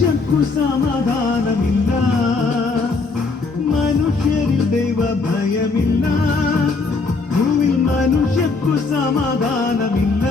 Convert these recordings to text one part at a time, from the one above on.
മനുഷ്യർക്കു സമാധാനമില്ല, മനുഷ്യരിൽ ദൈവ ഭയമില്ല. ഭൂവിൽ മനുഷ്യർക്കു സമാധാനമില്ല,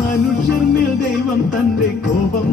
മനുഷ്യർമേൽ ദൈവം തന്റെ കോപം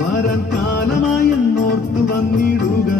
വരാൻ കാലമായെന്നോർത്തു വന്നിടുക.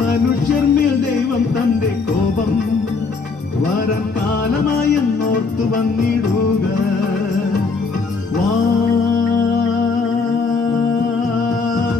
മനുഷ്യർമേൽ ദൈവം തന്റെ കോപം വരാൻ കാലമായെന്നോർത്തു വന്നിടുക.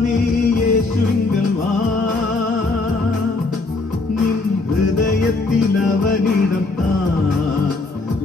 നീ യേശുവിങ്കൽ വാ, നിൻ ഹൃദയത്തിൽ അവനിടം താ,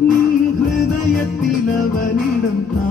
നിൻ ഹൃദയത്തിൽ അവനിടം താ.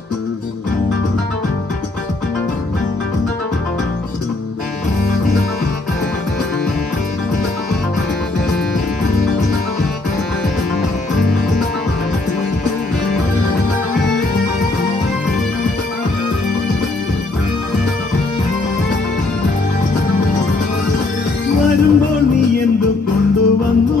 വരുമ്പോൾ നീ എന്തു കൊണ്ടുവന്നു,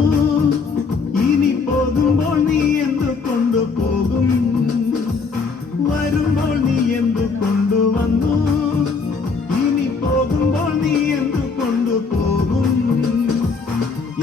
ഇനി പോകുമ്പോൾ നീ എന്തു കൊണ്ടുപോകും. വരുമ്പോൾ നീ എന്തു കൊണ്ടുവന്നു, ഇനി പോകുമ്പോൾ നീ എന്തു കൊണ്ടുപോകും.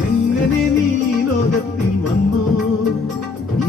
എങ്ങനെ നീ ഈ ലോകത്തിൽ വന്നു,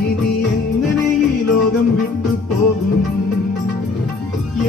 ഇനി എങ്ങനെ ഈ ലോകം വിട്ടു പോകും.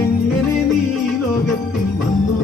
എങ്ങനെ നീ ഈ ലോകത്തിൽ വന്നു,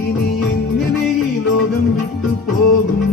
ഇനി എങ്ങനെ ഈ ലോകം വിട്ടു പോകും.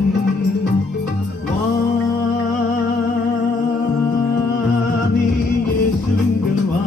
നീ യേശുവിങ്കൽ വാ,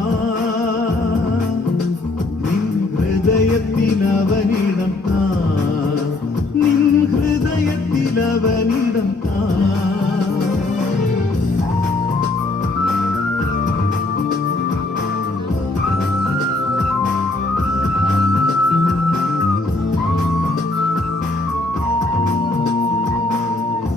നിൻ ഹൃദയത്തിൽ അവനിടം താ, നിൻ ഹൃദയത്തിൽ അവനിടം താ.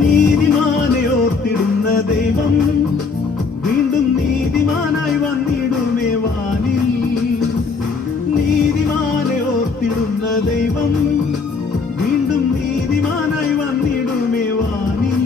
നീതിമാനെ ഓർത്തിടുന്ന ദൈവം വീണ്ടും നീതിമാനായി വന്നിടുമേ വാനിൽ. നീതിമാനെ ഓർത്തിടുന്ന ദൈവം വീണ്ടും നീതിമാനായി വന്നിടുമേ വാനിൽ.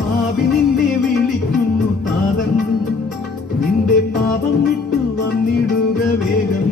പാപി നിന്നെ വിളിക്കുന്നു താതൻ, നിന്റെ പാപം വിട്ടു വന്നിടുക വേഗം.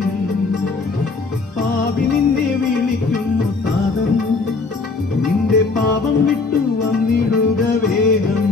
പാപി നിന്നെ വിളിക്കുന്നു താതൻ, നിന്റെ പാപം വിട്ടു വന്നിടുക വേഗം.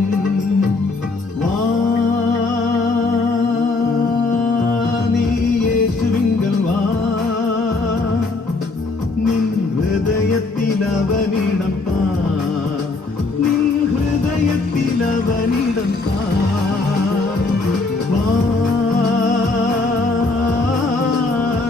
നീ യേശുവിങ്കൽ വാ, നിൻ ഹൃദയത്തിൽ അവനിടം താ, നിൻ ഹൃദയത്തിൽ അവനിടം താ.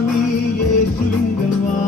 നീ യേശുവിങ്കൽ വാ,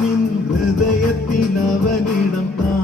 നിൻ ഹൃദയത്തിൽ അവനിടം താ,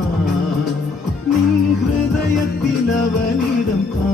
നിൻ ഹൃദയത്തിൽ അവനിടം താ.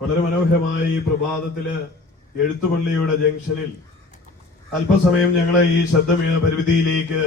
വളരെ മനോഹരമായ ഈ പ്രഭാതത്തില് എഴുത്തുപള്ളിയുടെ ജംഗ്ഷനിൽ അല്പസമയം ഞങ്ങളെ ഈ ശബ്ദമീന പരിമിതിയിലേക്ക്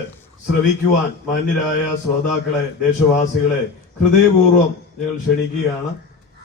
ശ്രവിക്കുവാൻ മാന്യരായ ശ്രോതാക്കളെ, ദേശവാസികളെ ഹൃദയപൂർവ്വം ഞങ്ങൾ ക്ഷണിക്കുകയാണ്.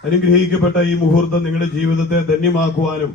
അനുഗ്രഹിക്കപ്പെട്ട ഈ മുഹൂർത്തം നിങ്ങളുടെ ജീവിതത്തെ ധന്യമാക്കുവാനും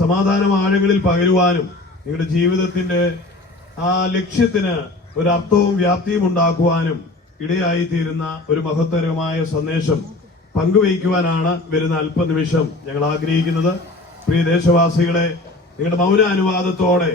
സമാധാനം ആഴങ്ങളിൽ പകരുവാനും നിങ്ങളുടെ ജീവിതത്തിന്റെ ആ ലക്ഷ്യത്തിന് ഒരു അർത്ഥവും വ്യാപ്തിയും ഉണ്ടാക്കുവാനും ഇടയായിത്തീരുന്ന ഒരു മഹത്തരമായ സന്ദേശം പങ്കുവയ്ക്കുവാനാണ് വരുന്ന അല്പനിമിഷം ഞങ്ങൾ ആഗ്രഹിക്കുന്നത്. പ്രിയ ദേശവാസികളെ, നിങ്ങളുടെ മൗന അനുവാദത്തോടെ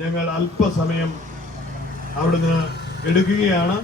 ഞങ്ങൾ അല്പസമയം അവിടുന്ന് എടുക്കുകയാണ്.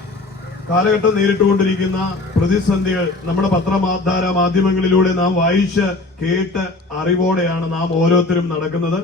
കാലഘട്ടം നേരിട്ടുകൊണ്ടിരിക്കുന്ന പ്രതിസന്ധികൾ നമ്മുടെ പത്രമാധാര മാധ്യമങ്ങളിലൂടെ നാം വായിച്ച് കേട്ട് അറിവോടെയാണ് നാം ഓരോരുത്തരും നടക്കുന്നത്.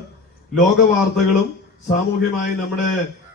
ലോകവാർത്തകളും സാമൂഹ്യമായി നമ്മുടെ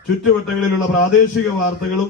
ചുറ്റുവട്ടങ്ങളിലുള്ള പ്രാദേശിക വാർത്തകളും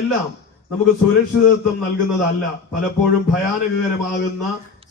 എല്ലാം നമുക്ക് സുരക്ഷിതത്വം നൽകുന്നതല്ല. പലപ്പോഴും ഭയാനകരമാകുന്ന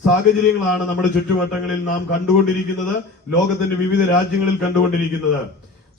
സാഹചര്യങ്ങളാണ് നമ്മുടെ ചുറ്റുവട്ടങ്ങളിൽ നാം കണ്ടുകൊണ്ടിരിക്കുന്നത്, ലോകത്തിന്റെ വിവിധ രാജ്യങ്ങളിൽ കണ്ടുകൊണ്ടിരിക്കുന്നത്.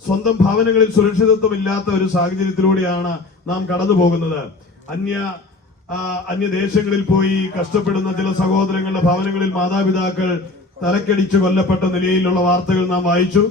സ്വന്തം ഭവനങ്ങളിൽ സുരക്ഷിതത്വം ഇല്ലാത്ത ഒരു സാഹചര്യത്തിലൂടെയാണ് നാം കടന്നു പോകുന്നത്. അന്യദേശങ്ങളിൽ പോയി കഷ്ടപ്പെടുന്ന ചില സഹോദരങ്ങളുടെ ഭവനങ്ങളിൽ മാതാപിതാക്കൾ തലക്കടിച്ച് കൊല്ലപ്പെട്ട നിലയിലുള്ള വാർത്തകൾ നാം വായിച്ചു.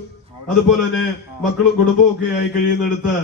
അതുപോലെ തന്നെ മക്കളും കുടുംബവും ഒക്കെ ആയി കഴിയുന്നിടത്ത്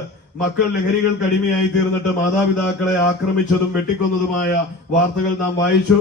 മക്കൾ ലഹരികൾക്ക് അടിമയായി തീർന്നിട്ട് മാതാപിതാക്കളെ ആക്രമിച്ചതും വെട്ടിക്കൊന്നതുമായ വാർത്തകൾ നാം വായിച്ചു.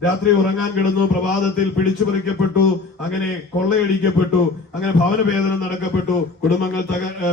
രാത്രി ഉറങ്ങാൻ കിടന്നു, പ്രഭാതത്തിൽ പിടിച്ചുപറിക്കപ്പെട്ടു, അങ്ങനെ കൊള്ളയടിക്കപ്പെട്ടു, അങ്ങനെ ഭവനഭേദനം നടക്കപ്പെട്ടു, കുടുംബങ്ങൾ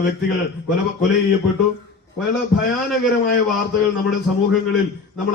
വ്യക്തികൾ കൊല ചെയ്യപ്പെട്ടു. വളരെ ഭയാനകരമായ വാർത്തകൾ നമ്മുടെ സമൂഹങ്ങളിൽ നമ്മൾ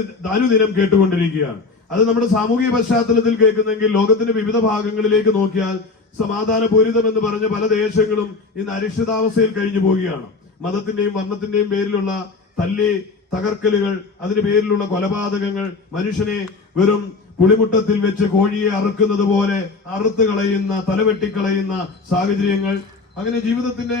അനുദിനം കേട്ടുകൊണ്ടിരിക്കുകയാണ്. അത് നമ്മുടെ സാമൂഹിക പശ്ചാത്തലത്തിൽ കേൾക്കുന്നെങ്കിൽ ലോകത്തിന്റെ വിവിധ ഭാഗങ്ങളിലേക്ക് നോക്കിയാൽ സമാധാനപൂരിതം എന്ന് പറഞ്ഞ പല ദേശങ്ങളും ഇന്ന് അരിക്ഷിതാവസ്ഥയിൽ കഴിഞ്ഞു പോവുകയാണ്. മതത്തിന്റെയും വർണ്ണത്തിന്റെയും പേരിലുള്ള തല്ലി തകർക്കലുകൾ, അതിന്റെ പേരിലുള്ള കൊലപാതകങ്ങൾ, മനുഷ്യനെ വെറും പുളിമുട്ടത്തിൽ വെച്ച് കോഴിയെ അറുക്കുന്നത് പോലെ അറുത്ത് കളയുന്ന, തലവെട്ടിക്കളയുന്ന സാഹചര്യങ്ങൾ, അങ്ങനെ ജീവിതത്തിന്റെ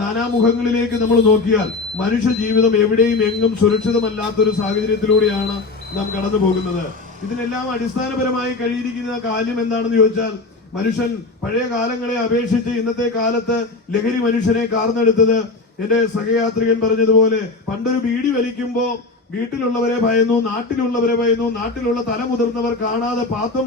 നാനാമുഖങ്ങളിലേക്ക് നമ്മൾ നോക്കിയാൽ മനുഷ്യ ജീവിതം എവിടെയും എങ്ങും സുരക്ഷിതമല്ലാത്തൊരു സാഹചര്യത്തിലൂടെയാണ് നാം കടന്നു പോകുന്നത്. ഇതിനെല്ലാം അടിസ്ഥാനപരമായി കഴിയിരിക്കുന്ന കാര്യം എന്താണെന്ന് ചോദിച്ചാൽ, മനുഷ്യൻ പഴയ കാലങ്ങളെ അപേക്ഷിച്ച് ഇന്നത്തെ കാലത്ത് ലഹരി മനുഷ്യനെ കാർന്നെടുത്തത്, എന്റെ സഹയാത്രികൻ പറഞ്ഞതുപോലെ, പണ്ടൊരു ബീഡി വലിക്കുമ്പോ വീട്ടിലുള്ളവരെ ഭയന്നു, നാട്ടിലുള്ളവരെ ഭയന്നു, നാട്ടിലുള്ള തലമുതിർന്നവർ കാണാതെ പാത്രം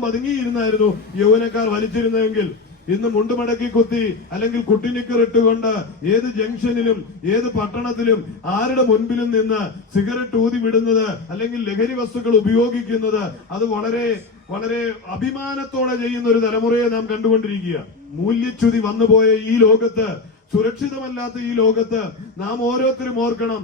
പതുങ്ങിയിരുന്നായിരുന്നു യൗവനക്കാർ വലിച്ചിരുന്നെങ്കിൽ ഇന്ന് മുണ്ടുമടക്കി കുത്തി അല്ലെങ്കിൽ കുട്ടിനിക്കർ ഇട്ടുകൊണ്ട് ഏത് ജംഗ്ഷനിലും ഏത് പട്ടണത്തിലും ആരുടെ മുൻപിലും നിന്ന് സിഗരറ്റ് ഊതി വിടുന്നത് അല്ലെങ്കിൽ ലഹരി വസ്തുക്കൾ ഉപയോഗിക്കുന്നത് അത് വളരെ വളരെ അഭിമാനത്തോടെ ചെയ്യുന്ന ഒരു തലമുറയെ നാം കണ്ടുകൊണ്ടിരിക്കുക. മൂല്യച്യുതി വന്നുപോയ ഈ ലോകത്ത്, സുരക്ഷിതമല്ലാത്ത ഈ ലോകത്ത് നാം ഓരോരുത്തരും ഓർക്കണം,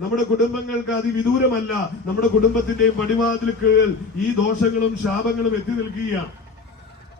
നമ്മുടെ കുടുംബങ്ങൾക്ക് അതിവിദൂരമല്ല, നമ്മുടെ കുടുംബത്തിന്റെയും പടിവാതിൽ കീഴിൽ ഈ ദോഷങ്ങളും ശാപങ്ങളും എത്തി നിൽക്കുകയാണ്.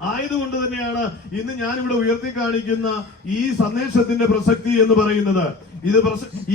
ആയതുകൊണ്ട് തന്നെയാണ് ഇന്ന് ഞാനിവിടെ ഉയർത്തി കാണിക്കുന്ന ഈ സന്ദേശത്തിന്റെ പ്രസക്തി എന്ന് പറയുന്നത്.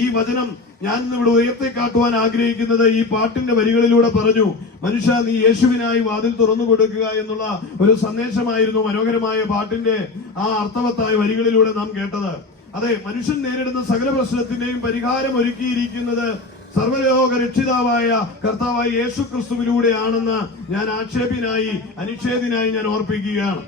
ഈ വചനം ഞാൻ ഇവിടെ ഉയർത്തി കാട്ടുവാൻ ആഗ്രഹിക്കുന്നത് ഈ പാട്ടിന്റെ വരികളിലൂടെ പറഞ്ഞു, മനുഷ്യ നീ യേശുവിനായി വാതിൽ തുറന്നു കൊടുക്കുക എന്നുള്ള ഒരു സന്ദേശമായിരുന്നു മനോഹരമായ പാട്ടിന്റെ ആ അർത്ഥവത്തായ വരികളിലൂടെ നാം കേട്ടത്. അതെ, മനുഷ്യൻ നേരിടുന്ന സകല പ്രശ്നത്തിന്റെയും പരിഹാരം ഒരുക്കിയിരിക്കുന്നത് സർവലോക രക്ഷിതാവായ കർത്താവായ യേശു ക്രിസ്തുവിലൂടെയാണെന്ന് ഞാൻ ആക്ഷേപിനായി അനിഷേധിനായി ഞാൻ ഓർപ്പിക്കുകയാണ്.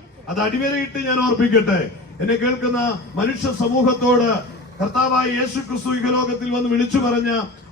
അത് അടിവരയിട്ട് ഞാൻ ഓർപ്പിക്കട്ടെ. എന്നെ കേൾക്കുന്ന മനുഷ്യ സമൂഹത്തോട് കർത്താവായ യേശു ക്രിസ്തു ഇഹലോകത്തിൽ വന്ന് വിളിച്ചു പറഞ്ഞ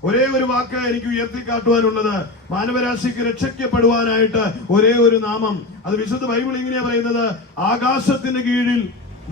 ഒരേ ഒരു വാക്ക് എനിക്ക് ഉയർത്തിക്കാട്ടുവാനുള്ളത്, മാനവരാശിക്ക് രക്ഷിക്കപ്പെടുവാനായിട്ട് ഒരേ ഒരു നാമം. അത് വിശുദ്ധ ബൈബിൾ ഇങ്ങനെയാ പറയുന്നത്, ആകാശത്തിന് കീഴിൽ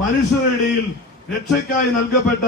മനുഷ്യരുടെ ഇടയിൽ രക്ഷയ്ക്കായി നൽകപ്പെട്ട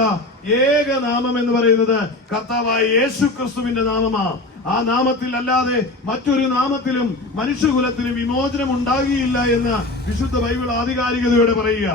ഏക നാമം എന്ന് പറയുന്നത് കർത്താവായ യേശു ക്രിസ്തുവിന്റെ നാമമാണ്. ആ നാമത്തിൽ അല്ലാതെ മറ്റൊരു നാമത്തിലും മനുഷ്യകുലത്തിന് വിമോചനം ഉണ്ടാകിയില്ല എന്ന് വിശുദ്ധ ബൈബിൾ ആധികാരികതയോടെ പറയുക.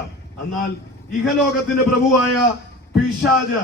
എന്നാൽ ഇഹലോകത്തിന്റെ പ്രഭുവായ പിശാച്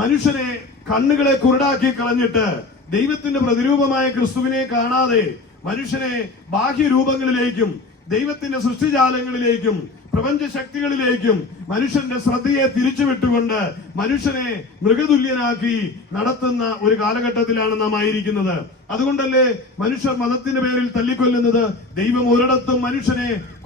മനുഷ്യനെ കണ്ണുകളെ കുരുടാക്കി കളഞ്ഞിട്ട് ദൈവത്തിന്റെ പ്രതിരൂപമായ ക്രിസ്തുവിനെ കാണാതെ മനുഷ്യനെ ബാഹ്യരൂപങ്ങളിലേക്കും ദൈവത്തിന്റെ സൃഷ്ടിജാലങ്ങളിലേക്കും പ്രപഞ്ച ശക്തികളിലേക്കും മനുഷ്യന്റെ ശ്രദ്ധയെ തിരിച്ചുവിട്ടുകൊണ്ട് മനുഷ്യനെ മൃഗതുല്യനാക്കി നടത്തുന്ന ഒരു കാലഘട്ടത്തിലാണ് നാം ആയിരിക്കുന്നത്. അതുകൊണ്ടല്ലേ മനുഷ്യർ മതത്തിന്റെ പേരിൽ തല്ലിക്കൊല്ലുന്നത്? ദൈവം ഒരിടത്തും മനുഷ്യനെ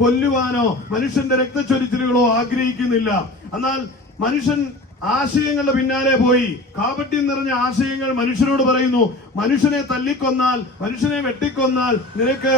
കൊല്ലുവാനോ മനുഷ്യന്റെ രക്തച്ചൊരിച്ചിലുകളോ ആഗ്രഹിക്കുന്നില്ല. എന്നാൽ മനുഷ്യൻ ആശയങ്ങളുടെ പിന്നാലെ പോയി കാപട്യം നിറഞ്ഞ ആശയങ്ങൾ മനുഷ്യനോട് പറയുന്നു, മനുഷ്യനെ തല്ലിക്കൊന്നാൽ, മനുഷ്യനെ വെട്ടിക്കൊന്നാൽ നിനക്ക്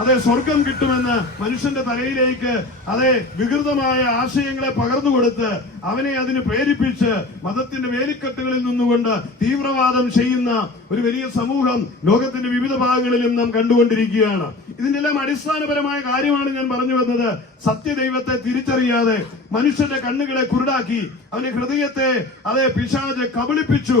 അതെ സ്വർഗം കിട്ടുമെന്ന് മനുഷ്യന്റെ തലയിലേക്ക് അതെ വികൃതമായ ആശയങ്ങളെ പകർന്നു കൊടുത്ത് അവനെ അതിന് പ്രേരിപ്പിച്ച് മതത്തിന്റെ വേലിക്കെട്ടുകളിൽ നിന്നുകൊണ്ട് തീവ്രവാദം ചെയ്യുന്ന ഒരു വലിയ സമൂഹം ലോകത്തിന്റെ വിവിധ ഭാഗങ്ങളിലും നാം കണ്ടുകൊണ്ടിരിക്കുകയാണ്. ഇതിന്റെ എല്ലാം അടിസ്ഥാനപരമായ കാര്യമാണ് ഞാൻ പറഞ്ഞു വന്നത്. സത്യദൈവത്തെ തിരിച്ചറിയാതെ മനുഷ്യന്റെ കണ്ണുകളെ കുരുടാക്കി അവന്റെ ഹൃദയത്തെ അതെ പിശാച് കബളിപ്പിച്ചു,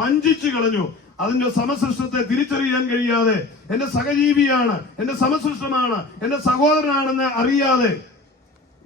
വഞ്ചിച്ചു കളഞ്ഞു. അതിന്റെ സമസൃഷ്ടത്തെ തിരിച്ചറിയാൻ കഴിയാതെ എന്റെ സഹജീവിയാണ്, എന്റെ സമസൃഷ്ടമാണ്, എന്റെ സഹോദരനാണെന്ന് അറിയാതെ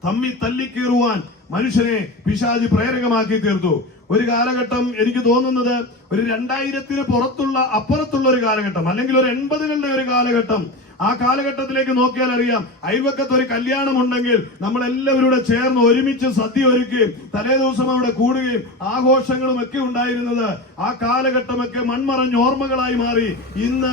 തമ്മി തല്ലിക്കീറുവാൻ മനുഷ്യനെ പിശാച് പ്രേരകമാക്കി തീർത്തു. ഒരു കാലഘട്ടം എനിക്ക് തോന്നുന്നത് ഒരു 2000-ന് അപ്പുറത്തുള്ള ഒരു കാലഘട്ടം, അല്ലെങ്കിൽ ഒരു 80-കളുടെ ഒരു കാലഘട്ടം. ആ കാലഘട്ടത്തിലേക്ക് നോക്കിയാൽ അറിയാം, അയൽവക്കത്ത് ഒരു കല്യാണം ഉണ്ടെങ്കിൽ നമ്മളെല്ലാവരുടെ ചേർന്ന് ഒരുമിച്ച് സദ്യ ഒരുക്കുകയും തലേ ദിവസം അവിടെ കൂടുകയും ആഘോഷങ്ങളും ഒക്കെ ഉണ്ടായിരുന്നത്. ആ കാലഘട്ടമൊക്കെ മൺമറഞ്ഞ ഓർമ്മകളായി മാറി. ഇന്ന്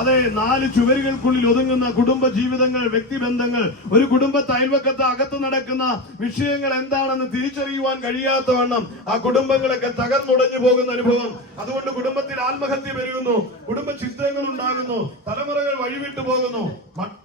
അതെ 4 ചുവരുകൾക്കുള്ളിൽ ഒതുങ്ങുന്ന കുടുംബ ജീവിതങ്ങൾ, വ്യക്തിബന്ധങ്ങൾ, ഒരു കുടുംബത്തെ അയൽവക്കത്ത് അകത്ത് നടക്കുന്ന വിഷയങ്ങൾ എന്താണെന്ന് തിരിച്ചറിയുവാൻ കഴിയാത്തവണ്ണം ആ കുടുംബങ്ങളൊക്കെ തകർന്നുടഞ്ഞു പോകുന്ന അനുഭവം. അതുകൊണ്ട് കുടുംബത്തിൽ ആത്മഹത്യ പെരുകുന്നു, കുടുംബ ചിത്രങ്ങൾ ഉണ്ടാകുന്നു, തലമുറകൾ വഴിവിട്ടു പോകുന്നു.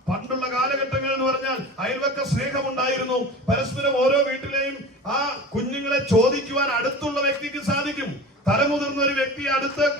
പണ്ടുള്ള കാലഘട്ടങ്ങൾ എന്ന് പറഞ്ഞാൽ അയൽവക്ക സ്നേഹമുണ്ടായിരുന്നു. പരസ്പരം ഓരോ വീട്ടിലെയും ആ കുഞ്ഞുങ്ങളെ ചോദിക്കുവാൻ അടുത്തുള്ള വ്യക്തിക്ക് സാധിക്കും. തലമുതിർന്ന ഒരു വ്യക്തി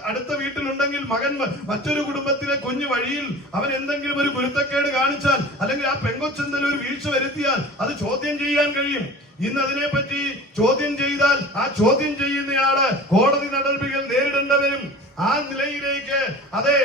അടുത്ത വീട്ടിലുണ്ടെങ്കിൽ മകൻ മറ്റൊരു കുടുംബത്തിലെ കുഞ്ഞു വഴിയിൽ അവൻ എന്തെങ്കിലും ഒരു കുരുത്തക്കേട് കാണിച്ചാൽ, അല്ലെങ്കിൽ ആ പെങ്കൊച്ചെന്തെങ്കിലും ഒരു വീഴ്ച വരുത്തിയാൽ അത് ചോദ്യം ചെയ്യാൻ കഴിയും. ഇന്ന് അതിനെപ്പറ്റി ചോദ്യം ചെയ്താൽ ആ ചോദ്യം ചെയ്യുന്നയാള് കോടതി നടപടികൾ നേരിടേണ്ടവരും ആ നിലയിലേക്ക് അതേ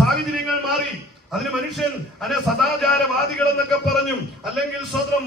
സാഹചര്യങ്ങൾ മാറി. അതിന് മനുഷ്യൻ അതിനെ സദാചാരവാദികൾ എന്നൊക്കെ പറഞ്ഞും അല്ലെങ്കിൽ സ്വന്തം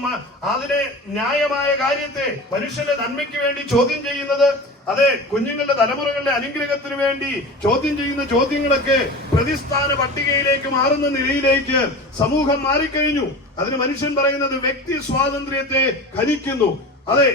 അതിനെ ന്യായമായ കാര്യത്തെ മനുഷ്യന്റെ നന്മയ്ക്ക് വേണ്ടി ചോദ്യം ചെയ്യുന്നത്, അതെ കുഞ്ഞുങ്ങളുടെ തലമുറകളുടെ അനുഗ്രഹത്തിന് വേണ്ടി ചോദ്യം ചെയ്യുന്ന ചോദ്യങ്ങളൊക്കെ പ്രതിസ്ഥാന പട്ടികയിലേക്ക് മാറുന്ന നിലയിലേക്ക് സമൂഹം മാറിക്കഴിഞ്ഞു. അതിന് മനുഷ്യൻ പറയുന്നത് വ്യക്തി സ്വാതന്ത്ര്യത്തെ ഖനിക്കുന്നു. അതെ,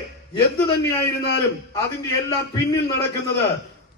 എന്തു തന്നെയായിരുന്നാലും അതിന്റെ എല്ലാം പിന്നിൽ നടക്കുന്നത്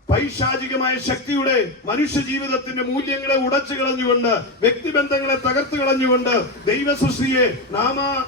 പൈശാചികമായ ശക്തിയുടെ മനുഷ്യ ജീവിതത്തിന്റെ മൂല്യങ്ങളെ ഉടച്ചു കളഞ്ഞുകൊണ്ട്, വ്യക്തിബന്ധങ്ങളെ തകർത്തു കളഞ്ഞുകൊണ്ട് ദൈവ സൃഷ്ടിയെ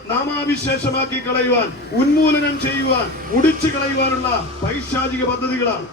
നാമാവിശേഷമാക്കി കളയുവാൻ, ഉന്മൂലനം ചെയ്യുവാൻ, മുടിച്ചു കളയുവാനുള്ള പൈശാചിക പദ്ധതികളാണ്.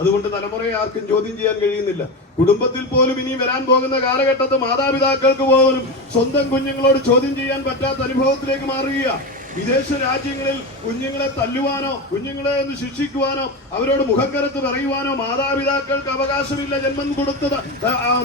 അതുകൊണ്ട് തലമുറയെ ആർക്കും ചോദ്യം ചെയ്യാൻ കഴിയുന്നില്ല. കുടുംബത്തിൽ പോലും ഇനി വരാൻ പോകുന്ന കാലഘട്ടത്ത് മാതാപിതാക്കൾക്ക് പോലും സ്വന്തം കുഞ്ഞുങ്ങളോട് ചോദ്യം ചെയ്യാൻ പറ്റാത്ത അനുഭവത്തിലേക്ക് മാറുക. വിദേശ രാജ്യങ്ങളിൽ കുഞ്ഞുങ്ങളെ തല്ലുവാനോ കുഞ്ഞുങ്ങളെ ഒന്ന് ശിക്ഷിക്കുവാനോ അവരോട് മുഖക്കരത്ത് പറയുവാനോ മാതാപിതാക്കൾക്ക് അവകാശമില്ല. ജന്മം കൊടുത്തത്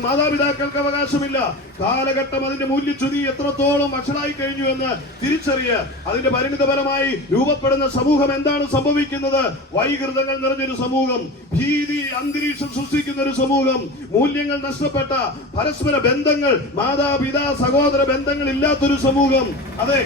മാതാപിതാക്കൾക്ക് അവകാശമില്ല. കാലഘട്ടം അതിന്റെ മൂല്യച്യുതി എത്രത്തോളം വഷളായി കഴിഞ്ഞു എന്ന് തിരിച്ചറിയ അതിന്റെ പരിണിതഫലമായി രൂപപ്പെടുന്ന സമൂഹം എന്താണ് സംഭവിക്കുന്നത്? വൈകൃതങ്ങൾ നിറഞ്ഞൊരു സമൂഹം, ഭീതി അന്തരീക്ഷം സൃഷ്ടിക്കുന്ന ഒരു സമൂഹം, മൂല്യങ്ങൾ നഷ്ടപ്പെട്ട പരസ്പര ബന്ധങ്ങൾ, മാതാപിതാ സഹോദര ബന്ധങ്ങൾ ഇല്ലാത്തൊരു സമൂഹം. അതെ,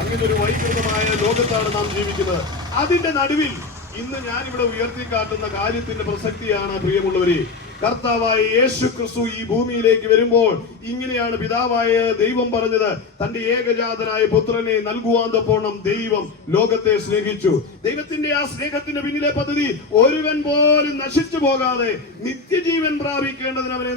അങ്ങനെ ഒരു വൈകൃതമായ ലോകത്താണ് നാം ജീവിക്കുന്നത്. അതിന്റെ നടുവിൽ ഇന്ന് ഞാനിവിടെ ഉയർത്തിക്കാട്ടുന്ന കാര്യത്തിന്റെ പ്രസക്തിയാണ് പ്രിയമുള്ളവരെ. കർത്താവായ യേശു ക്രിസ്തു ഈ ഭൂമിയിലേക്ക് വരുമ്പോൾ ഇങ്ങനെയാണ് പിതാവായ ദൈവം പറഞ്ഞത്, തന്റെ ഏകജാതനായ പുത്രനെ നൽകുവാൻ തക്കോണം ദൈവം ലോകത്തെ സ്നേഹിച്ചു. ദൈവത്തിന്റെ ആ സ്നേഹത്തിന്റെ പിന്നിലെ പദ്ധതി ഒരുവൻ പോലും നശിച്ചു പോകാതെ നിത്യജീവൻ പ്രാപിക്കേണ്ടതിന് അവനെ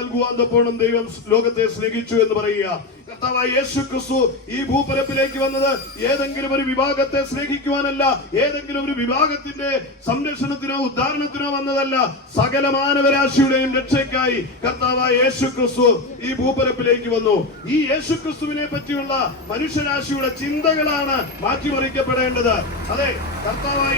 നൽകുവാൻ തക്കോണം ദൈവം ലോകത്തെ സ്നേഹിച്ചു എന്ന് പറയുക. കർത്താവായ യേശു ക്രിസ്തു ഈ ഭൂപരപ്പിലേക്ക് വന്നത് ഏതെങ്കിലും ഒരു വിഭാഗത്തെ സ്നേഹിക്കുവാനല്ല, ഏതെങ്കിലും ഒരു വിഭാഗത്തിന്റെ സംരക്ഷണത്തിനോ ഉദ്ധാരണത്തിനോ വന്നതല്ല. സകല മാനവരാശിയുടെയും രക്ഷയ്ക്കായി കർത്താവായ യേശു ക്രിസ്തു ഈ ഭൂപരപ്പിലേക്ക് വന്നു. ഈ യേശു ക്രിസ്തുവിനെ പറ്റിയുള്ള മനുഷ്യരാശിയുടെ ചിന്തകളാണ് മാറ്റിമറിക്കപ്പെടേണ്ടത്. അതെ, കർത്താവായ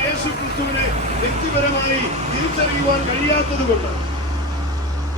യേശു ക്രിസ്തുവിനെ വ്യക്തിപരമായി തിരിച്ചറിയുവാൻ കഴിയാത്തത് കൊണ്ട്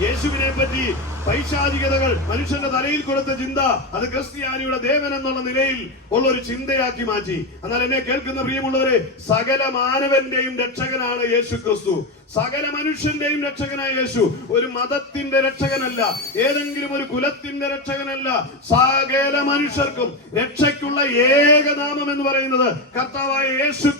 യേശുവിനെ പറ്റി പൈശാചികതകൾ മനുഷ്യന്റെ തലയിൽ കൊടുത്ത ചിന്ത അത് ക്രിസ്ത്യാനിയുടെ ദേവൻ എന്നുള്ള നിലയിൽ ഉള്ള ഒരു ചിന്തയാക്കി മാറ്റി. എന്നാൽ എന്നെ കേൾക്കുന്ന പ്രിയമുള്ളവരെ, സകല മാനവന്റെയും രക്ഷകനാണ് യേശു ക്രിസ്തു. സകല മനുഷ്യന്റെയും രക്ഷകനായ യേശു ഒരു മതത്തിന്റെ രക്ഷകനല്ല, ഏതെങ്കിലും ഒരു കുലത്തിന്റെ രക്ഷകനല്ല. സകല മനുഷ്യർക്കും രക്ഷയ്ക്കുള്ള ഏകനാമം എന്ന് പറയുന്നത് കർത്താവായ യേശു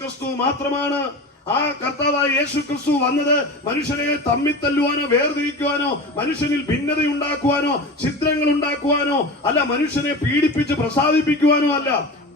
ക്രിസ്തു മാത്രമാണ്. ആ കർത്താവായ യേശു ക്രിസ്തു വന്നത് മനുഷ്യനെ തമ്മിത്തല്ലുവാനോ വേർതിരിക്കുവാനോ മനുഷ്യനിൽ ഭിന്നതയുണ്ടാക്കുവാനോ ഛിദ്രങ്ങൾ ഉണ്ടാക്കുവാനോ അല്ല, മനുഷ്യനെ പീഡിപ്പിച്ച് പ്രസാദിപ്പിക്കുവാനോ അല്ല.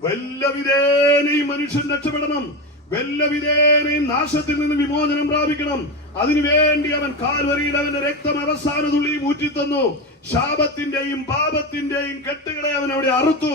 വല്ലവിധേനയും മനുഷ്യൻ രക്ഷപ്പെടണം, വല്ലവിധേനയും നാശത്തിൽ നിന്ന് വിമോചനം പ്രാപിക്കണം. അതിനുവേണ്ടി അവൻ കാൽവരിയിൽ അവന്റെ രക്തം അവസാന തുള്ളിയും ഊറ്റിത്തന്നു. ശാപത്തിന്റെയും പാപത്തിന്റെയും കെട്ടുകളെ അവൻ അവിടെ അറുത്തു.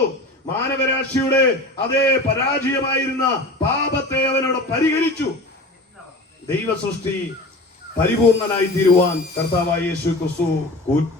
മാനവരാശിയുടെ അതേ പരാജയമായിരുന്ന പാപത്തെ അവനോട് പരിഹരിച്ചു. ദൈവ സൃഷ്ടി പരിപൂർണനായി തീരുവാൻ കർത്താവായ യേശു ക്രിസ്തു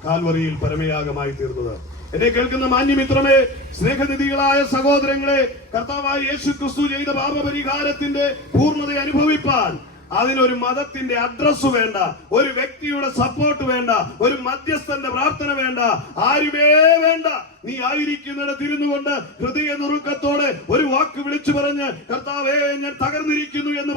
കാൽവറിയിൽ പരമയാഗമായി തീർന്നത്. എന്നെ കേൾക്കുന്ന മാന്യമിത്രമേ, സ്നേഹനിധികളായ സഹോദരങ്ങളെ, കർത്താവായ യേശു ക്രിസ്തു ചെയ്ത പാപപരിഹാരത്തിന്റെ പൂർണ്ണത അനുഭവിപ്പാൻ അതിനൊരു മതത്തിന്റെ അഡ്രസ് വേണ്ട, ഒരു വ്യക്തിയുടെ സപ്പോർട്ട് വേണ്ട, ഒരു മധ്യസ്ഥന്റെ പ്രാർത്ഥന വേണ്ട, ആരുമേ വേണ്ട. നീ ആയിരിക്കുന്നിടത്ത് ഇരുന്നു കൊണ്ട് ഹൃദയ നുറുക്കത്തോടെ ഒരു വാക്ക് വിളിച്ചു പറഞ്ഞ്, കർത്താവേ ഞാൻ തകർന്നിരിക്കുന്നു എന്ന്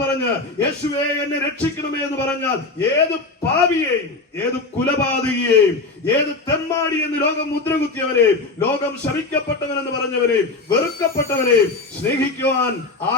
പറഞ്ഞ്, യേശുവേ എന്നെ രക്ഷിക്കണമേ എന്ന് പറഞ്ഞാൽ ഏത് പാപിയെയും, ഏത് കുലപാതകിയെയും, ഏത് തെമ്മാടി എന്ന് ലോകം മുദ്രകുത്തിയവരെയും, ലോകം ശപിക്കപ്പെട്ടവനെന്ന് പറഞ്ഞവരെയും, വെറുക്കപ്പെട്ടവരെയും സ്നേഹിക്കുവാൻ ആ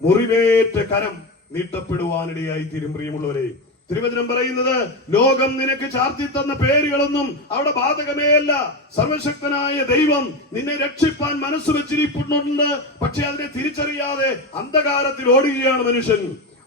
മുറിവേറ്റ കരം നീട്ടപ്പെടുവാനിടയായി തീരും. പ്രിയമുള്ളവരെ, തിരുവചനം പറയുന്നത്, ലോകം നിനക്ക് ചാർത്തി തന്ന പേരുകളൊന്നും അവിടെ ബാധകമേ അല്ല. സർവശക്തനായ ദൈവം നിന്നെ രക്ഷിപ്പാൻ മനസ്സ് വെച്ചിരിപ്പുണ്ട്. പക്ഷെ അതിനെ തിരിച്ചറിയാതെ അന്ധകാരത്തിൽ ഓടുകയാണ് മനുഷ്യൻ.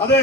അതെ,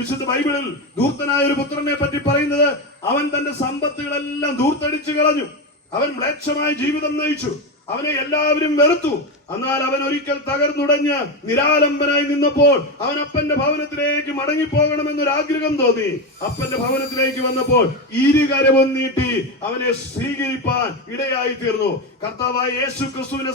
വിശുദ്ധ ബൈബിളിൽ ധൂർത്തനായ ഒരു പുത്രനെ പറ്റി പറയുന്നത്, അവൻ തന്റെ സമ്പത്തുകളെല്ലാം ധൂർത്തടിച്ചു കളഞ്ഞു. അവൻ മ്ലേച്ഛമായ ജീവിതം നയിച്ചു. അവനെ എല്ലാവരും വെറുത്തു. എന്നാൽ അവൻ ഒരിക്കൽ തകർന്നുടഞ്ഞ് നിരാലംബനായി നിന്നപ്പോൾ അവൻ അപ്പന്റെ ഭവനത്തിലേക്ക് മടങ്ങിപ്പോകണമെന്നൊരു ആഗ്രഹം തോന്നി. അപ്പന്റെ ഭവനത്തിലേക്ക് വന്നപ്പോൾ ഇരുകരവും നീട്ടി അവനെ സ്വീകരിപ്പാൻ ഇടയായി തീർന്നു. കർത്താവായ യേശു ക്രിസ്തുവിന്റെ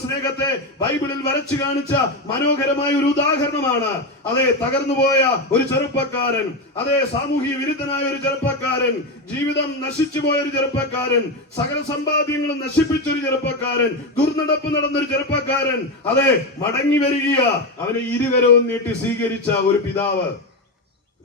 സ്നേഹത്തെ ബൈബിളിൽ വരച്ചു കാണിച്ച മനോഹരമായ ഒരു ഉദാഹരണമാണ്. അതെ, തകർന്നുപോയ ഒരു ചെറുപ്പക്കാരൻ, അതെ, സാമൂഹ്യ വിരുദ്ധനായ ഒരു ചെറുപ്പക്കാരൻ, ജീവിതം നശിച്ചുപോയ ഒരു ചെറുപ്പക്കാരൻ, സകല സമ്പാദ്യങ്ങളും നശിപ്പിച്ചൊരു ചെറുപ്പക്കാരൻ, ദുർനടപ്പ് നടന്നൊരു ചെറുപ്പക്കാരൻ, അതെ, മടങ്ങി വരിക. അവനെ ഇരുകരവും നീട്ടി സ്വീകരിച്ച ഒരു പിതാവ്.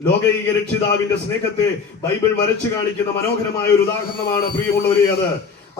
ലോകൈക രക്ഷിതാവിന്റെ സ്നേഹത്തെ ബൈബിൾ വരച്ചു കാണിക്കുന്ന മനോഹരമായ ഒരു ഉദാഹരണമാണ് പ്രിയമുള്ളവരെ അത്.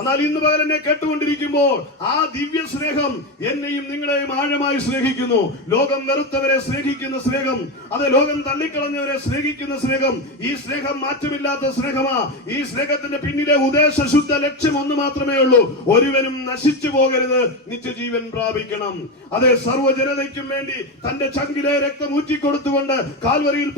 എന്നാൽ ഇന്ന് പകൽ എന്നെ കേട്ടുകൊണ്ടിരിക്കുമ്പോൾ ആ ദിവ്യ സ്നേഹം എന്നെയും നിങ്ങളെയും ആഴമായി സ്നേഹിക്കുന്നു. ലോകം വെറുത്തവരെ സ്നേഹിക്കുന്ന സ്നേഹം, അത് ലോകം തള്ളിക്കളഞ്ഞവരെ സ്നേഹിക്കുന്ന സ്നേഹം, ഈ സ്നേഹം മാറ്റമില്ലാത്ത സ്നേഹമാ. ഈ സ്നേഹത്തിന്റെ പിന്നിലെ ഉദ്ദേശശുദ്ധ ലക്ഷ്യം ഒന്ന് മാത്രമേ ഉള്ളൂ: ഒരുവനും നശിച്ചു പോകരുത്, നിത്യജീവൻ പ്രാപിക്കണം. അതെ, സർവ്വജനതയ്ക്കും വേണ്ടി തന്റെ ചങ്കിലെ രക്തം ഊറ്റിക്കൊടുത്തുകൊണ്ട് കാൽവരിയിൽ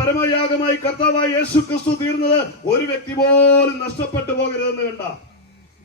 പരമയാഗമായി കർത്താവായ യേശു ക്രിസ്തു തീർന്നത് ഒരു വ്യക്തി പോലും നഷ്ടപ്പെട്ടു പോകരുതെന്ന് കണ്ട.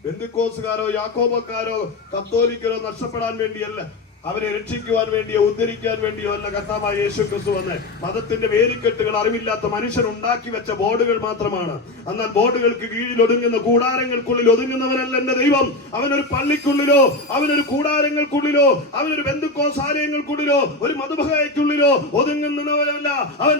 ബെന്തിക്കോസുകാരോ യാക്കോബക്കാരോ കത്തോലിക്കരോ നഷ്ടപ്പെടാൻ വേണ്ടിയല്ല, അവരെ രക്ഷിക്കുവാൻ വേണ്ടിയോ ഉദ്ധരിക്കാൻ വേണ്ടിയോ അല്ല കർത്താവായ യേശു ക്രിസ്തു വന്ന്. മതത്തിന്റെ വേലിക്കെട്ടുകൾ അറിവില്ലാത്ത മനുഷ്യൻ ഉണ്ടാക്കി വെച്ച ബോർഡുകൾ മാത്രമാണ്. എന്നാൽ ബോർഡുകൾക്ക് കീഴിൽ ഒതുങ്ങുന്ന, കൂടാരങ്ങൾക്കുള്ളിൽ ഒതുങ്ങുന്നവനല്ല എന്റെ ദൈവം. അവനൊരു പള്ളിക്കുള്ളിലോ, അവനൊരു കൂടാരങ്ങൾക്കുള്ളിലോ, അവനൊരു ബന്ധുക്കോസാലയങ്ങൾക്കുള്ളിലോ, ഒരു മതഭയക്കുള്ളിലോ ഒതുങ്ങുന്നവനല്ല. അവൻ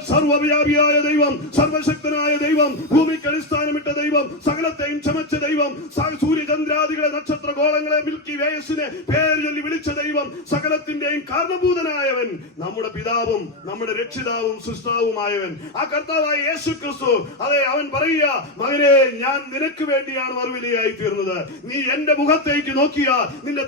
സർവ്വവ്യാപിയായ ദൈവം, സർവശക്തനായ ദൈവം, ഭൂമിക്ക് അടിസ്ഥാനമിട്ട ദൈവം, സകലത്തെയും ചമച്ച ദൈവം, സൂര്യചന്ദ്രാദികളെ, നക്ഷത്രഗോളങ്ങളെ, മിൽക്കി വേയസിനെ പേര് ചൊല്ലി വിളിച്ച ദൈവം, സകലത്തിന്റെയും കാരണഭൂതനായവൻ, നമ്മുടെ പിതാവും നമ്മുടെ രക്ഷിതാവും സൃഷ്ടാവുമായവൻ, ആ കർത്താവായ യേശു ക്രിസ്തു. അതെ, അവൻ പറയുക, മകനെ, ഞാൻ നിനക്ക് വേണ്ടിയാണ് മറുവിലയായി തീർന്നത്. നീ എന്റെ മുഖത്തേക്ക് നോക്കിയാൽ നിന്റെ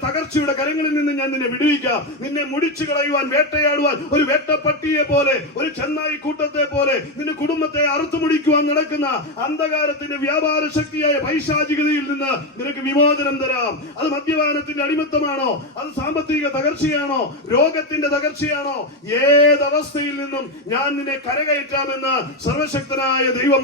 തകർച്ചയുടെ കരങ്ങളിൽ നിന്ന് ഞാൻ നിന്നെ വിടുവിക്കാം. നിന്നെ മുടിച്ചു കളയുവാൻ, വേട്ടയാടുവാൻ ഒരു വേട്ടപ്പട്ടിയെ പോലെ, ഒരു ചെന്നായി കൂട്ടത്തെ പോലെ നിന്റെ കുടുംബത്തെ അറുത്തു മുടിക്കുവാൻ നടക്കുന്ന അന്ധകാരത്തിന്റെ വ്യാപാര ശക്തിയായ പൈശാചികതയിൽ നിന്ന് നിനക്ക് വിമോചനം തരാം. അത് മദ്യപാനത്തിന്റെ അടിമത്തമാണോ, അത് സാമ്പത്തിക തകർച്ചയാണോ, രോഗത്തിന്റെ തകർച്ചയാണോ, ഏതവസ്ഥയിൽ നിന്നും ഞാൻ നിന്നെ കരകയറ്റാമെന്ന് സർവശക്തനായ ദൈവം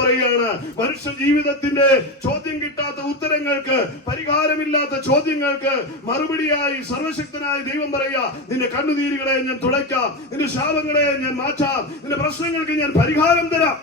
പറയുകയാണ്. മനുഷ്യ ജീവിതത്തിന്റെ ചോദ്യം കിട്ടാത്ത ഉത്തരങ്ങൾക്ക്, പരിഹാരമില്ലാത്ത ചോദ്യങ്ങൾക്ക് മറുപടിയായി സർവശക്തനായ ദൈവം പറയുക, നിന്റെ കണ്ണുനീരുകളെ ഞാൻ തുടയ്ക്കാം, നിന്റെ ശാപങ്ങളെ ഞാൻ മാറ്റാം, നിന്റെ പ്രശ്നങ്ങൾക്ക് ഞാൻ പരിഹാരം തരാം.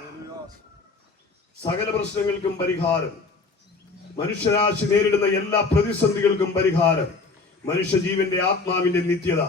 സകല പ്രശ്നങ്ങൾക്കും പരിഹാരം, മനുഷ്യരാശി നേരിടുന്ന എല്ലാ പ്രതിസന്ധികൾക്കും പരിഹാരം, മനുഷ്യജീവന്റെ ആത്മാവിന്റെ നിത്യത,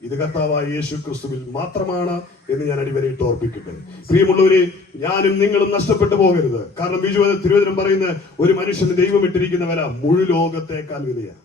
ഇത് കർത്താവായ യേശു ക്രിസ്തുവിൽ മാത്രമാണ് എന്ന് ഞാൻ അടിവരയിട്ട് ഓർപ്പിക്കട്ടെ. പ്രിയമുള്ളവരെ, ഞാനും നിങ്ങളും നഷ്ടപ്പെട്ടു പോകരുത്. കാരണം തിരുവചനം പറയുന്ന ഒരു മനുഷ്യന് ദൈവം ഇട്ടിരിക്കുന്ന വില മുഴു ലോകത്തേക്കാൾ വിലയാണ്.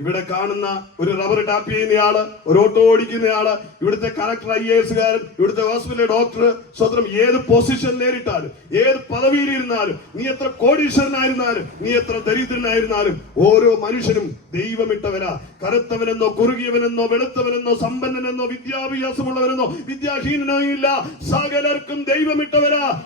ഇവിടെ കാണുന്ന ഒരു റബ്ബർ ടാപ്പ് ചെയ്യുന്നയാള്, ഒരു ഓട്ടോ ഓടിക്കുന്നയാള്, ഇവിടുത്തെ കളക്ടർ, IAS കാരൻ, ഇവിടുത്തെ ഹോസ്പിറ്റലിലെ ഡോക്ടർ, സ്വന്തം ഏത് പൊസിഷൻ നേരിട്ടാലും, ഏത് പദവിയിൽ ഇരുന്നാലും, നീ എത്ര കോടീശ്വരനായിരുന്നാലും, നീ എത്ര ദരിദ്രനായിരുന്നാലും, ഓരോ മനുഷ്യനും ദൈവമിട്ടവരാ. കറുത്തവനെന്നോ കുറുകിയവനെന്നോ വെളുത്തവനെന്നോ സമ്പന്നനെന്നോ വിദ്യാഭ്യാസമുള്ളവനെന്നോ വിദ്യാഹീനനോ ഇല്ല, സകലർക്കും ദൈവമിട്ടവരാ,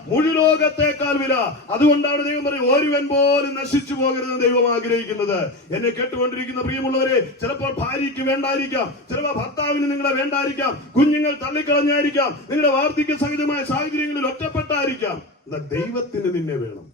മുഴുലോകത്തേക്കാൾ വില. അതുകൊണ്ടാണ് ദൈവം പറയും, ഒരുവൻ പോലും നശിച്ചു പോകരുതെന്ന് ദൈവം ആഗ്രഹിക്കുന്നത്. എന്നെ കേട്ടുകൊണ്ടിരിക്കുന്ന പ്രിയമുള്ളവരെ, ചിലപ്പോൾ ഭാര്യയ്ക്ക് വേണ്ടായിരിക്കാം, ചിലപ്പോൾ ഭർത്താവിന് നിങ്ങളെ വേണ്ടായിരിക്കാം, കുഞ്ഞുങ്ങൾ തള്ളിക്കളഞ്ഞായിരിക്കാം, നിങ്ങളുടെ വാർദ്ധക്യ സഹിതമായ സാഹചര്യങ്ങളിൽ ഒറ്റപ്പെട്ടായിരിക്കാം. എന്നാൽ ദൈവത്തിന് നിന്നെ വേണം,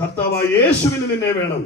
കർത്താവായ യേശുവിന് നിന്നെ വേണം.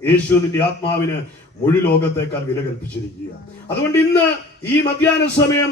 യേശു നിന്റെ ആത്മാവിന് മുഴു ലോകത്തേക്കാൾ വില കൽപ്പിച്ചിരിക്കുക. അതുകൊണ്ട് ഇന്ന് ഈ മധ്യാഹ്ന സമയം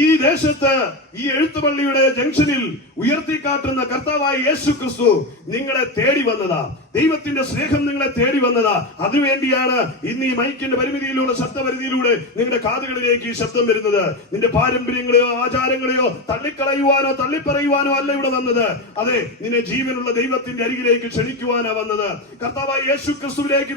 ഈ ദേശത്ത്, ഈ എഴുത്തുപള്ളിയുടെ ജംഗ്ഷനിൽ ഉയർത്തിക്കാട്ടുന്ന കർത്താവായ യേശു ക്രിസ്തു നിങ്ങളെ തേടി വന്നതാ. ദൈവത്തിന്റെ സ്നേഹം നിങ്ങളെ തേടി വന്നതാ. അതിനുവേണ്ടിയാണ് ഇന്ന് ഈ മൈക്കിന്റെ പരിമിതിയിലൂടെ, ശബ്ദപരിധിയിലൂടെ നിങ്ങളുടെ കാതുകളിലേക്ക് ഈ ശബ്ദം വരുന്നത്. നിന്റെ പാരമ്പര്യങ്ങളെയോ ആചാരങ്ങളെയോ തള്ളിക്കളയുവാനോ തള്ളിപ്പറയുവാനോ അല്ല ഇവിടെ വന്നത്. അതെ, നിന്നെ ജീവനുള്ള ദൈവത്തിന്റെ അരികിലേക്ക് ക്ഷണിക്കുവാനാ വന്നത്. കർത്താവായ യേശു ക്രിസ്തുവിലേക്ക്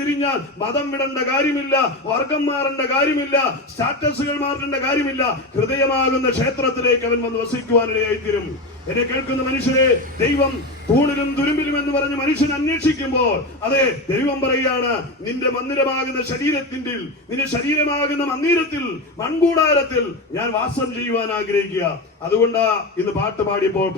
തിരിഞ്ഞാൽ മതം വിടേണ്ട കാര്യമില്ല, വർഗം മാറേണ്ട കാര്യമില്ല, സ്റ്റാറ്റസുകൾ മാറേണ്ട കാര്യമില്ല. ഹൃദയമാകുന്ന ക്ഷേത്രത്തിലേക്ക് അവൻ വന്ന് വസിക്കുവാനിടയായി തീരും. എന്നെ കേൾക്കുന്ന മനുഷ്യരെ, ദൈവം തൂണിലും തുരുമ്പിലും എന്ന് പറഞ്ഞ് മനുഷ്യൻ അന്വേഷിക്കുമ്പോൾ, അതെ, ദൈവം പറയുകയാണ്, നിന്റെ മന്ദിരമാകുന്ന ശരീരത്തിന്റെ, നിന്റെ ശരീരമാകുന്ന മന്ദിരത്തിൽ, മൺകൂടാരത്തിൽ ഞാൻ വാസം ചെയ്യുവാൻ ആഗ്രഹിക്കുക. അതുകൊണ്ടാ ഇന്ന് പാട്ട് പാടിയപ്പോൾ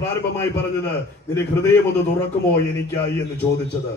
പ്രാരംഭമായി പറഞ്ഞത്, നിന്റെ ഹൃദയം ഒന്ന് തുറക്കുമോ എനിക്കായി എന്ന് ചോദിച്ചത്.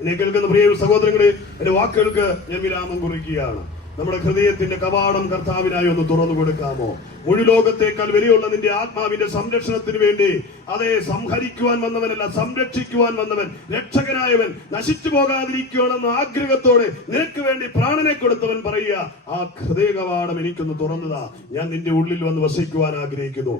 എന്നെ കേൾക്കുന്ന പ്രിയ സഹോദരങ്ങളെ, എന്റെ വാക്കുകൾക്ക് ഞാൻ വിരാമം കുറിക്കുകയാണ്. നമ്മുടെ ഹൃദയത്തിന്റെ കവാടം കർത്താവിനായി ഒന്ന് തുറന്നു കൊടുക്കാമോ? മുഴുലോകത്തേക്കാൾ വിലയുള്ള നിന്റെ ആത്മാവിന്റെ സംരക്ഷണത്തിന് വേണ്ടി, അതെ, സംഹരിക്കുവാൻ വന്നവനല്ല, സംരക്ഷിക്കുവാൻ വന്നവൻ, രക്ഷകനായവൻ, നശിച്ചു പോകാതിരിക്കുവാനെന്ന ആഗ്രഹത്തോടെ നിനക്ക് വേണ്ടി പ്രാണനെ കൊടുത്തവൻ പറയുക, ആ ഹൃദയ കവാടം എനിക്കൊന്ന് തുറന്നതാ, ഞാൻ നിന്റെ ഉള്ളിൽ വന്ന് വസിക്കുവാൻ ആഗ്രഹിക്കുന്നു.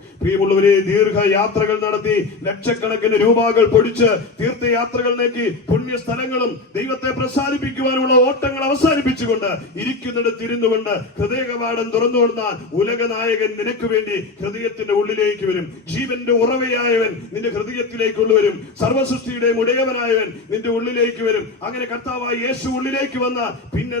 പ്രിയമുള്ളവരെ, ദീർഘയാത്രകൾ നടത്തി ലക്ഷക്കണക്കിന് രൂപകൾ പൊടിച്ച് തീർത്ഥയാത്രകൾ നേക്കി പുണ്യ സ്ഥലങ്ങളും ദൈവത്തെ പ്രസാദിപ്പിക്കുവാനുള്ള ഓട്ടങ്ങൾ അവസാനിപ്പിച്ചുകൊണ്ട് ഇരിക്കുന്നിടത്തിരുന്നു കൊണ്ട് ഹൃദയ കവാടം തുറന്നു കൊടുത്താൽ ഉലകനായകൻ നിനക്ക് വേണ്ടി ഹൃദയത്തിന്റെ ഉള്ളിലേക്ക് വരും. ജീവന്റെ ഉറവയായവൻ നിന്റെ ഹൃദയത്തിലേക്ക് ഉള്ളുവരും. സർവസൃഷ്ടിയുടെ ഉടയവനായവൻ നിന്റെ ഉള്ളിലേക്ക് വരും. അങ്ങനെ കർത്താവായ യേശു ഉള്ളിലേക്ക് വന്ന പിന്നെ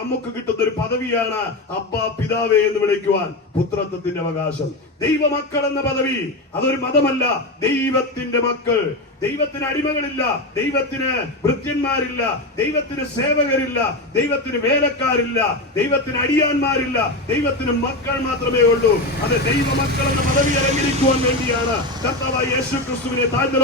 നമുക്ക് കിട്ടുന്ന ഒരു പദവിയാണ് അബ്ബാ പിതാവേ എന്ന് വിളിക്കുവാൻ, പുത്രത്വത്തിന്റെ അവകാശം. ദൈവമക്കൾ എന്ന പദവി അതൊരു മതമല്ല, ദൈവത്തിന്റെ മക്കൾ. ദൈവത്തിന് അടിമകളില്ല, ദൈവത്തിന് ഭൃത്യന്മാരില്ല, ദൈവത്തിന് സേവകരില്ല, ദൈവത്തിന് വേലക്കാരില്ല, ദൈവത്തിന് അടിയാന്മാരില്ല, ദൈവത്തിന് മക്കൾ മാത്രമേ ഉള്ളൂ. അത് ദൈവമക്കൾ എന്ന പദവി അലങ്കരിക്കുവാൻ വേണ്ടിയാണ് കർത്താവായ യേശു ക്രിസ്തുവിനെ താഴ്ന്ന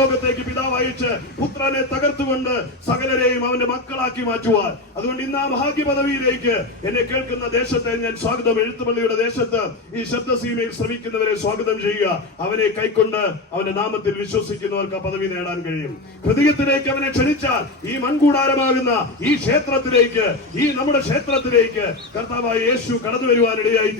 ലോകത്തേക്ക് പിതാവ് അയച്ച് പുത്രനെ തകർത്തുകൊണ്ട് സകലരെയും അവന്റെ മക്കളാക്കി മാറ്റുവാൻ. അതുകൊണ്ട് ഇന്ന് ആ ഭാഗ്യ പദവിയിലേക്ക് എന്നെ കേൾക്കുന്ന ദേശത്തെ ഞാൻ സ്വാഗതം, എഴുത്തുപള്ളിയുടെ ദേശത്ത് ഈ ശബ്ദസീമയിൽ ശ്രമിക്കുന്നവരെ സ്വാഗതം ചെയ്യുക. അവനെ കൈക്കൊണ്ട് അവന്റെ നാമത്തിൽ വിശ്വസിക്കുന്നവർക്ക് ആ പദവി നേടാൻ കഴിയും. ഹൃദയത്തിലേക്ക് അവനെ ക്ഷണിച്ചാൽ ഈ മൺകൂടാരമാകുന്ന ഈ ക്ഷേത്രത്തിലേക്ക്, ഈ നമ്മുടെ ക്ഷേത്രത്തിലേക്ക് കർത്താവായ യേശു കടന്നു വരുവാനിടയായി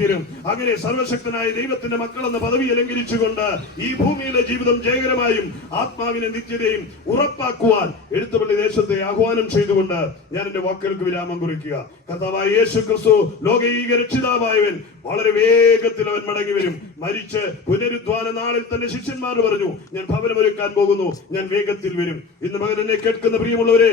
തീരും. അങ്ങനെ സർവശക്തനായ ദൈവത്തിന്റെ മക്കൾ എന്ന പദവി അലങ്കരിച്ചുകൊണ്ട് ഈ ഭൂമിയിലെ ജീവിതം ജയകരമായും ആത്മാവിനെ നിത്യതയും ഉറപ്പാക്കുവാൻ എഴുത്തുപള്ളി ദേശത്തെ ആഹ്വാനം ചെയ്തുകൊണ്ട് ഞാൻ എന്റെ വാക്കുകൾക്ക് വിരാമം കുറിക്കുക. കർത്താവായ യേശു ക്രിസ്തു ലോകൈക രക്ഷിതാവായവൻ വളരെ വേഗത്തിൽ അവൻ മടങ്ങി വരും. മരിച്ച് പുനരുദ്ധാന നാളിൽ തന്നെ ശിഷ്യന്മാർ പറഞ്ഞു, ഞാൻ ഭവനമൊരുക്കാൻ പോകുന്നു, ഞാൻ വേഗത്തിൽ വരും. ഇന്ന് മകൻ എന്നെ കേൾക്കുന്ന പ്രിയമുള്ളവരെ,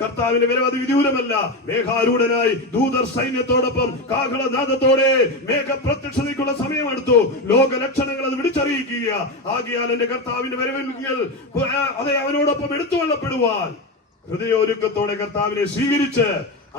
കർത്താവിന്റെ വരവ് വിദൂരമല്ല. മേഘാരൂഢനായി ദൂതർ സൈന്യത്തോടൊപ്പം കാഹളനാദത്തോടെ മേഘപ്രത്യക്ഷതയ്ക്കുള്ള സമയമെടുത്തു. ലോക ലക്ഷണങ്ങൾ അത് വിളിച്ചറിയിക്കുക. ആകയാൽ എന്റെ കർത്താവിന്റെ വരവെങ്കിൽ അതെ അവനോടൊപ്പം എടുത്തുകൊള്ളപ്പെടുവാൻ ഹൃദയോരുക്കത്തോടെ കർത്താവിനെ സ്വീകരിച്ച്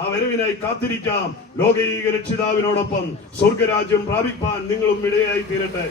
ആ വരവിനായി കാത്തിരിക്കാം. ലോകൈക രക്ഷിതാവിനോടൊപ്പം സ്വർഗരാജ്യം പ്രാപിപ്പാൻ നിങ്ങളും ഇടയായി തീരട്ടെ.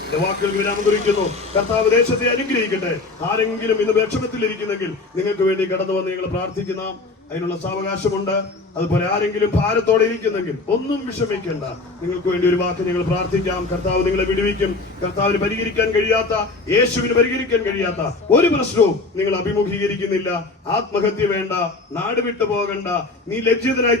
വാക്കുകൾ വിരാമം കുറിക്കുന്നു. കർത്താവ് ദേശത്തെ അനുഗ്രഹിക്കട്ടെ. ആരെങ്കിലും ഇന്ന് വിഷമത്തിലിരിക്കുന്നെങ്കിൽ നിങ്ങൾക്ക് വേണ്ടി കടന്നു വന്ന് നിങ്ങൾ പ്രാർത്ഥിക്കുന്ന അതിനുള്ള സാവകാശമുണ്ട്. അതുപോലെ ആരെങ്കിലും ഭാരത്തോടെ ഇരിക്കുന്നെങ്കിൽ ഒന്നും വിഷമിക്കേണ്ട, നിങ്ങൾക്ക് വേണ്ടി ഒരു വാക്ക് നിങ്ങൾ പ്രാർത്ഥിക്കാം. കർത്താവ് നിങ്ങളെ വിടുവിക്കും. കർത്താവിന് പരിഹരിക്കാൻ കഴിയാത്ത, യേശുവിന് പരിഹരിക്കാൻ കഴിയാത്ത ഒരു പ്രശ്നവും നിങ്ങൾ അഭിമുഖീകരിക്കുന്നില്ല. ആത്മഹത്യ വേണ്ട, നാട് വിട്ടു പോകണ്ട, നീ ലജ്ജിതനായി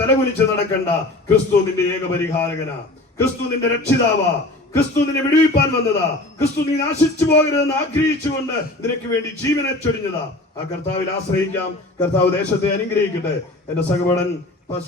തലകുനിച്ച് നടക്കണ്ട. ക്രിസ്തു നിന്റെ ഏകപരിഹാരകനാ, ക്രിസ്തു നിന്റെ രക്ഷിതാവാ, ക്രിസ്തു നിന്നെ വിടുവിപ്പാൻ വന്നതാ, ക്രിസ്തു നീ നാശിച്ചു പോകരുതെന്ന് ആഗ്രഹിച്ചുകൊണ്ട് നിനക്ക് വേണ്ടി ജീവനെ ചൊരിഞ്ഞതാ. ആ കർത്താവിൽ ആശ്രയിക്കാം. കർത്താവ് ദേശത്തെ അനുഗ്രഹിക്കട്ടെ. എന്റെ സഹപടൻ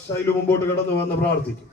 ശൈലു മുമ്പോട്ട് കടന്നു വന്ന് പ്രാർത്ഥിക്കും.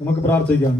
നമുക്ക് പ്രാർത്ഥിക്കാം.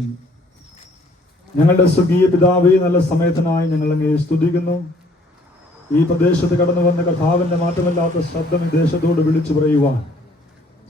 ഞങ്ങളുടെ സ്വർഗീയ പിതാവേ, നല്ല സമയത്തിനായി ഞങ്ങൾ അങ്ങേ സ്തുതിക്കുന്നു. ഈ പ്രദേശത്ത് കടന്നു വന്ന കർത്താവിന്റെ മാറ്റമില്ലാത്ത ശബ്ദം ഈ ദേശത്തോട് വിളിച്ചു പറയുവാൻ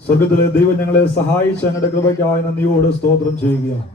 സ്വർഗത്തിലെ ദൈവം ഞങ്ങളെ സഹായിച്ച് ഞങ്ങളുടെ കൃപയ്ക്കായി നന്ദിയോട് സ്തോത്രം ചെയ്യുകയാണ്.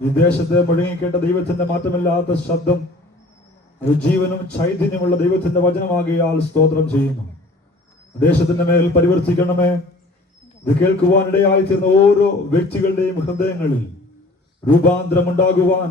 ഈ ദേശത്തെ മുഴങ്ങിക്കേട്ട ദൈവത്തിന്റെ മാറ്റമില്ലാത്ത ശബ്ദം അത് ജീവനും ചൈതന്യമുള്ള ദൈവത്തിന്റെ വചനമാകിയാൽ സ്തോത്രം ചെയ്യുന്നു. ദേശത്തിന്റെ മേൽ പരിവർത്തിക്കണമേ. ഇത് കേൾക്കുവാനിടയായി തീർന്ന ഓരോ വ്യക്തികളുടെയും ഹൃദയങ്ങളിൽ രൂപാന്തരം ഉണ്ടാകുവാൻ,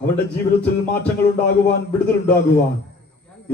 അവരുടെ ജീവിതത്തിൽ മാറ്റങ്ങൾ ഉണ്ടാകുവാൻ, വിടുതലുണ്ടാകുവാൻ,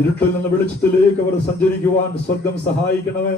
ഇരുട്ടിൽ നിന്ന് വെളിച്ചത്തിലേക്ക് അവർ സഞ്ചരിക്കുവാൻ സ്വർഗം സഹായിക്കണമേ.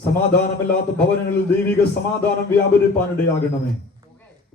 സമാധാനമില്ലാത്ത ഭവനങ്ങളിൽ ദൈവിക സമാധാനം വ്യാപരിപ്പാനിടയാകണമേ.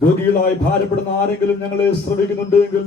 രോഗികളായി ഭാരപ്പെടുന്ന ആരെങ്കിലും ഞങ്ങളെ ശ്രമിക്കുന്നുണ്ടെങ്കിൽ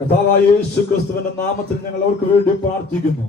കർത്താവായ യേശു ക്രിസ്തുവിന്റെ നാമത്തിൽ ഞങ്ങൾ അവർക്ക് വേണ്ടി പ്രാർത്ഥിക്കുന്നു.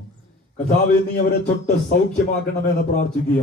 കർത്താവേ, നീ അവരെ തൊട്ട് സൗഖ്യമാക്കണമെന്ന് പ്രാർത്ഥിക്കുക.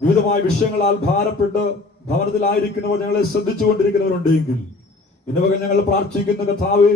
വിവിധമായ വിഷയങ്ങളാൽ ഭാരപ്പെട്ട് ഭവനത്തിലായിരിക്കുന്നവർ ഞങ്ങളെ ശ്രദ്ധിച്ചുകൊണ്ടിരിക്കുന്നവരുണ്ടെങ്കിൽ ഇന്ന് പകൽ ഞങ്ങൾ പ്രാർത്ഥിക്കുന്നു. കർത്താവേ,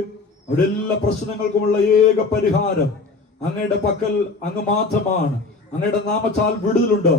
അവരുടെ എല്ലാ പ്രശ്നങ്ങൾക്കുമുള്ള ഏക പരിഹാരം അങ്ങയുടെ പക്കൽ അങ്ങ് മാത്രമാണ്. അങ്ങയുടെ നാമത്താൽ വിടുതലുണ്ട്.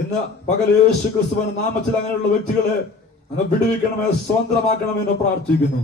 ഇന്ന് പകൽ യേശു ക്രിസ്തുവിന്റെ നാമത്തിൽ അങ്ങനെയുള്ള വ്യക്തികളെ അങ്ങ് വിടുവിക്കണമേ, സ്വതന്ത്രമാക്കണമെന്ന് പ്രാർത്ഥിക്കുന്നു.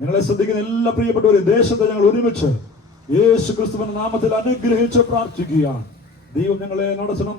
ഞങ്ങളെ ശ്രദ്ധിക്കുന്ന എല്ലാ പ്രിയപ്പെട്ടവരും ദേശത്തെ ഞങ്ങൾ ഒരുമിച്ച് യേശു ക്രിസ്തുവിന്റെ നാമത്തിൽ അനുഗ്രഹിച്ച് പ്രാർത്ഥിക്കുകയാണ്. ദൈവം ഞങ്ങളെ നടത്തണം,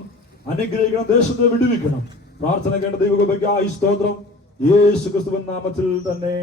അനുഗ്രഹിക്കണം, ദേശത്തെ വിടുവിക്കണം. പ്രാർത്ഥന കേട്ട ദൈവകൃപയ്ക്കായി സ്തോത്രം. യേശു ക്രിസ്തുവിന്റെ നാമത്തിൽ തന്നെ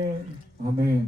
ആമേൻ.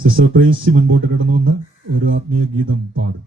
സിസ്റ്റർ ട്രേസി മുൻപോട്ട് കടന്നു വന്ന് ഒരു ആത്മീയ ഗീതം പാടും.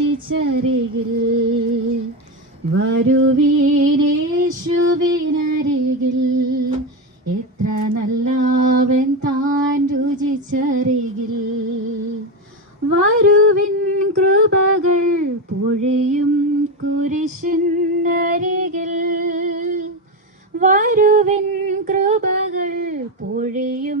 യേശുവിൻ കൃപകൾ പൊഴിയും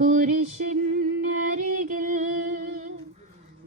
കുരിശിനരികിൽ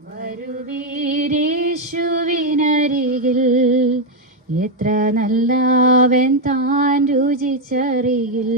വരുവീരേശുവിനരികിൽ എത്ര നല്ലവൻ താൻ രുചിച്ചറിയിൽ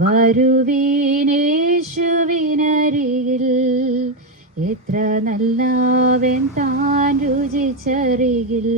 വരുവീനേശുവിനരികിൽ എത്ര നല്ലവൻ താൻ രുചിച്ചറിയിൽ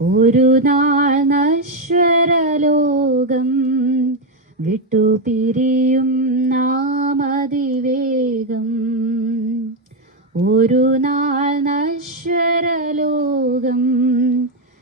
ഒരു നാൾ നശ്വരലോകം വിട്ടുപിരിയും നാം അതിവേഗം ഒരു നാൾ നശ്വരലോകം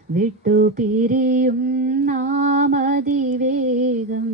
വിട്ടുപിരിയും നാം അതിവേഗം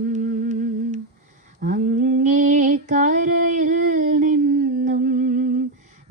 അങ്ങേ കരയിൽ നിന്നും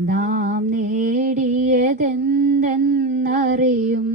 നാം നേടിയതെന്തെന്നറിയും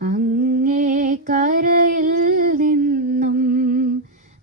അങ്ങേ കരയിൽ നിന്നും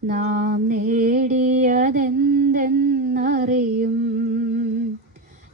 നാം നേടിയതെന്തെന്നറിയും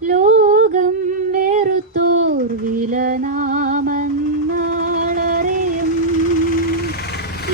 ലോകം വെറുത്തോർ വില നാമെന്നാളറിയും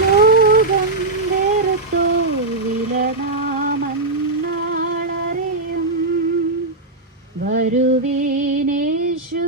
ലോകം വെറുത്തോർ വില നാമെന്നാളറിയും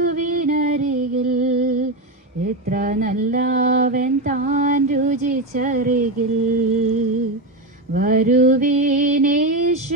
വരുവീനേശുവിനരികിൽ എത്ര നല്ലവൻ താൻ രുചിച്ചറികിൽ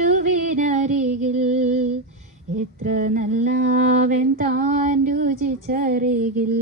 വരുവീനേശുവിനരികിൽ എത്ര നല്ലവൻ താൻ രുചിച്ചറികിൽ